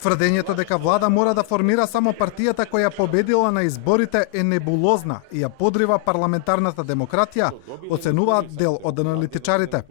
Тврдењето дека влада мора да формира само партијата која победила на изборите е небулозна и ја подрива парламентарната демократија, оценуваат дел од аналитичарите.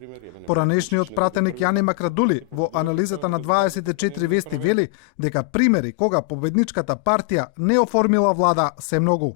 Поранешниот пратеник Јани Макрадули во анализата на 24 вести вели дека примери кога победничката партија не оформила влада се многу.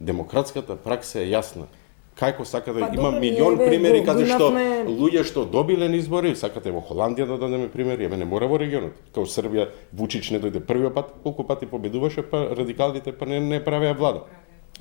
Демократската пракса е јасна. Кајко сака да има милион примери каде што луѓе што добиле на избори, сакате во Холандија да дадеме примери, не мора во регионот. Као Србија, Вучич не дојде првиот пат, колку пати победуваше, па радикалните па не правеа влада.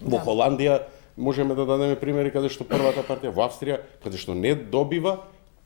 Во Холандија можеме да дадеме примери каде што првата партија, во Австрија, каде што не добива,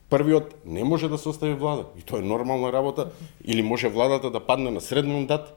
првиот не може да се остави влада. И тоа е нормална работа, или може владата да падне на сред мандат.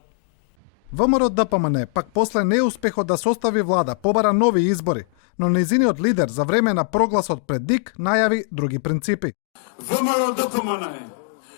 ВМРО ДПМН пак после неуспехот да состави влада побара нови избори, но нејзиниот лидер за време на прогласот пред ДИК најави други принципи. ВМРО ДПМН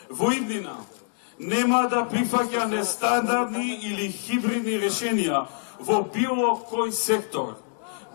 во иднина нема да прифаќа нестандардни или хибридни решенија во било кој сектор,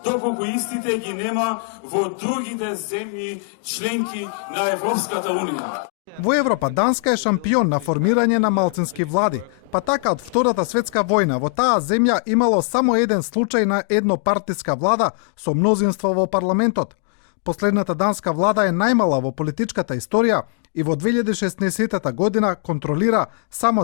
доколку истите ги нема во другите земји членки на Европската Унија. Во Европа Данска е шампион на формирање на малцински влади, па така од Втората светска војна во таа земја имало само еден случај на еднопартиска влада со мнозинство во парламентот. Последната данска влада е најмала во политичката историја и во 2016 година контролира само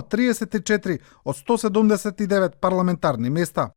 34 од 179 парламентарни места.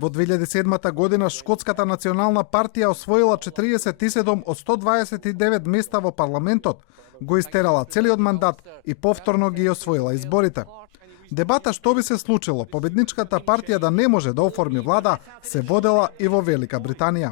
Во 2007 година Шкотската национална партија освоила 47 од 129 места во парламентот, го истерала целиот мандат и повторно ги освоила изборите. Дебата што би се случило победничката партија да не може да оформи влада се водела и во Велика Британија.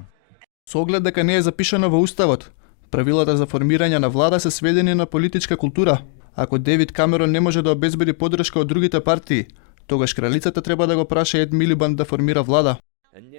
Со оглед дека не е запишано во уставот, правилата за формирање на влада се сведени на политичка култура. Ако Девид Камерон не може да обезбеди поддршка од другите партии, тогаш кралицата треба да го праша Ед Милибанд да формира влада.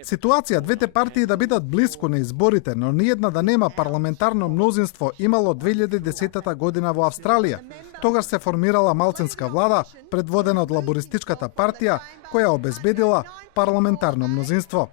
Ситуација двете партии да бидат блиску на изборите, но ниедна да нема парламентарно мнозинство имало 2010 година во Австралија. Тогаш се формирала малцинска влада, предводена од лабористичката партија, која обезбедила парламентарно мнозинство.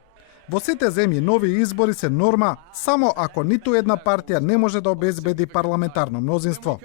Во сите земји нови избори се норма само ако ниту една партија не може да обезбеди парламентарно мнозинство.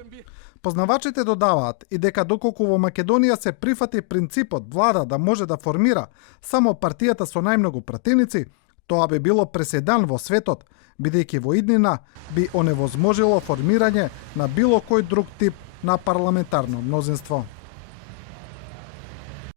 Познавачите додаваат и дека доколку во Македонија се прифати принципот влада да може да формира само партијата со најмногу пратеници, тоа би било преседан во светот, бидејќи во иднина би оневозможило формирање на било кој друг тип на парламентарно мнозинство.